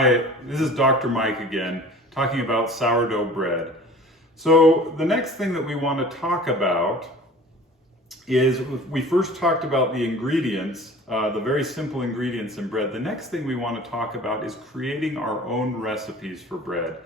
Hi, this is Dr. Mike again, talking about sourdough bread. So the next thing that we want to talk about is, we first talked about the ingredients, the very simple ingredients in bread. The next thing we want to talk about is creating our own recipes for bread.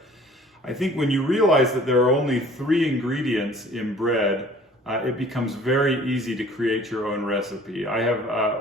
I think when you realize that there are only 3 ingredients in bread, it becomes very easy to create your own recipe.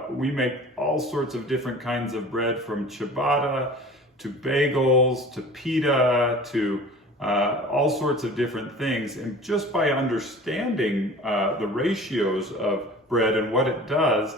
We make all sorts of different kinds of bread, from ciabatta to bagels to pita to all sorts of different things. And just by understanding the ratios of bread and what it does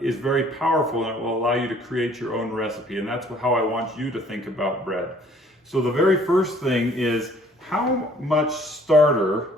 is very powerful, and it will allow you to create your own recipe. And that's how I want you to think about bread. So the very first thing is, how much starter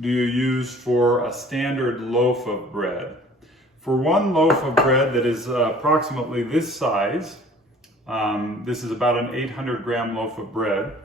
do you use for a standard loaf of bread? For one loaf of bread that is approximately this size, this is about an 800 gram loaf of bread,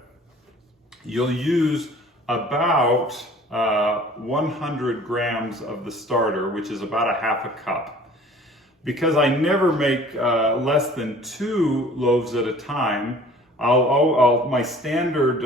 you'll use about 100 grams of the starter, which is about a half a cup. Because I never make less than 2 loaves at a time, my standard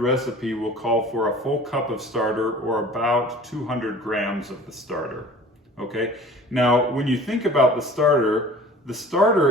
recipe will call for a full cup of starter, or about 200 grams of the starter. Okay. Now, when you think about the starter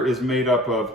is made up of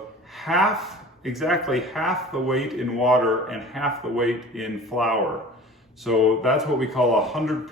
exactly half the weight in water and half the weight in flour. So that's what we call a 100%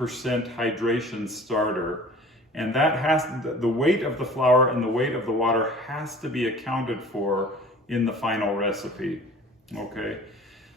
hydration starter. And the weight of the flour and the weight of the water has to be accounted for in the final recipe. Okay.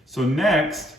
So next,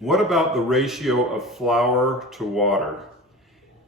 what about the ratio of flour to water?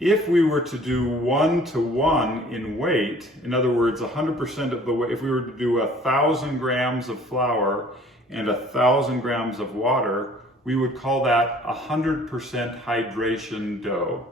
If we were to do 1-to-1 in weight, in other words, 100% of the weight, if we were to do 1,000 grams of flour and 1,000 grams of water, we would call that 100% hydration dough.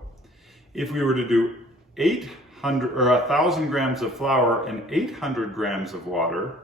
If we were to do 1,000 grams of flour and 800 grams of water,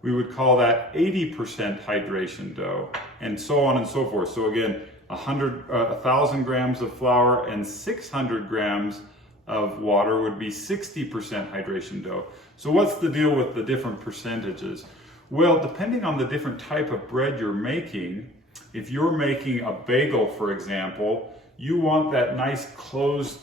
we would call that 80% hydration dough, and so on and so forth. So again, 1,000 grams of flour and 600 grams of water would be 60% hydration dough. So what's the deal with the different percentages? Well, depending on the different type of bread you're making, if you're making a bagel, for example, you want that nice closed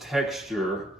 texture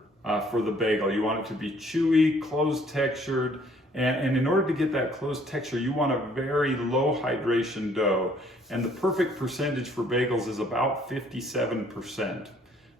for the bagel. You want it to be chewy, closed textured, and in order to get that closed texture, you want a very low hydration dough. And the perfect percentage for bagels is about 57%.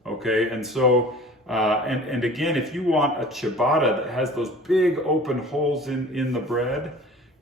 Okay, and so, and again, if you want a ciabatta that has those big open holes in the bread,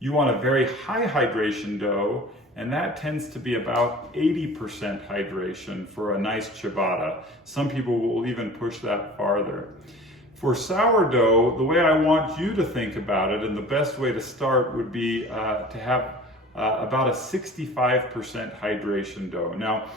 you want a very high hydration dough, and that tends to be about 80% hydration for a nice ciabatta. Some people will even push that farther. For sourdough, the way I want you to think about it, and the best way to start, would be to have about a 65% hydration dough. Now,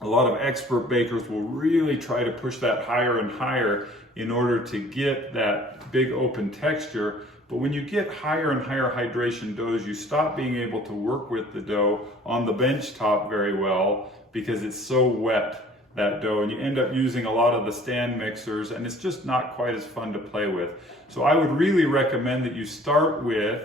a lot of expert bakers will really try to push that higher and higher in order to get that big open texture. But when you get higher and higher hydration doughs, you stop being able to work with the dough on the bench top very well, because it's so wet, that dough, and you end up using a lot of the stand mixers, and it's just not quite as fun to play with. So I would really recommend that you start with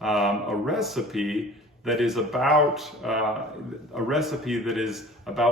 a recipe that is about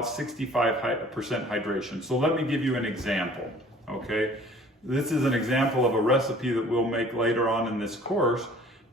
65% hydration. So let me give you an example. Okay, this is an example of a recipe that we'll make later on in this course,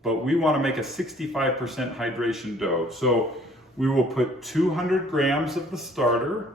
but we want to make a 65% hydration dough. So we will put 200 grams of the starter.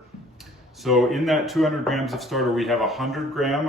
So in that 200 grams of starter, we have 100 grams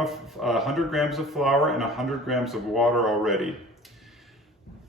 of flour and 100 grams of water already.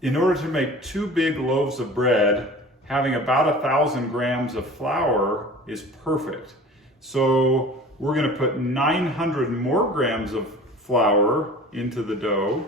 In order to make 2 big loaves of bread, having about 1,000 grams of flour is perfect. So we're going to put 900 more grams of flour into the dough.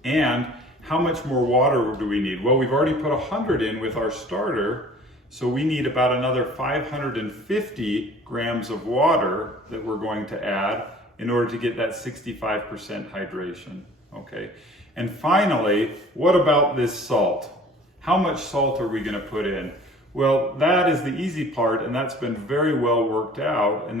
And how much more water do we need? Well, we've already put 100 in with our starter, so we need about another 550 grams of water that we're going to add in order to get that 65% hydration. Okay. And finally, what about this salt? How much salt are we going to put in? Well, that is the easy part, and that's been very well worked out, and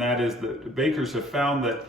that is that bakers have found that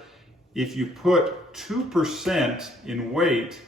if you put 2% in weight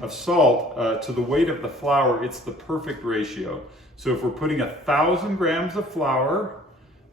of salt to the weight of the flour, it's the perfect ratio. So if we're putting 1,000 grams of flour,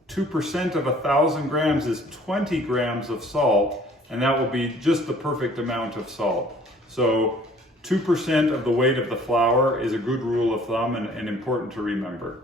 2% of 1,000 grams is 20 grams of salt, and that will be just the perfect amount of salt. So 2% of the weight of the flour is a good rule of thumb and important to remember.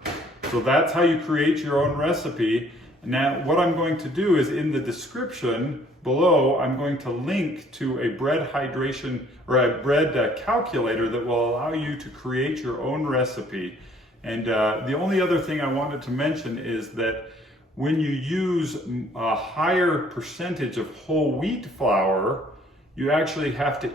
So that's how you create your own recipe. Now what I'm going to do is in the description below, I'm going to link to a bread hydration or a bread calculator that will allow you to create your own recipe. And the only other thing I wanted to mention is that when you use a higher percentage of whole wheat flour, you actually have to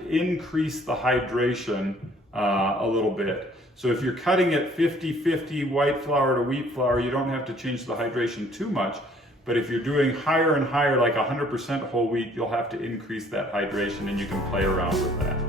increase the hydration a little bit. So if you're cutting it 50-50 white flour to wheat flour, you don't have to change the hydration too much. But if you're doing higher and higher, like 100% whole wheat, you'll have to increase that hydration, and you can play around with that.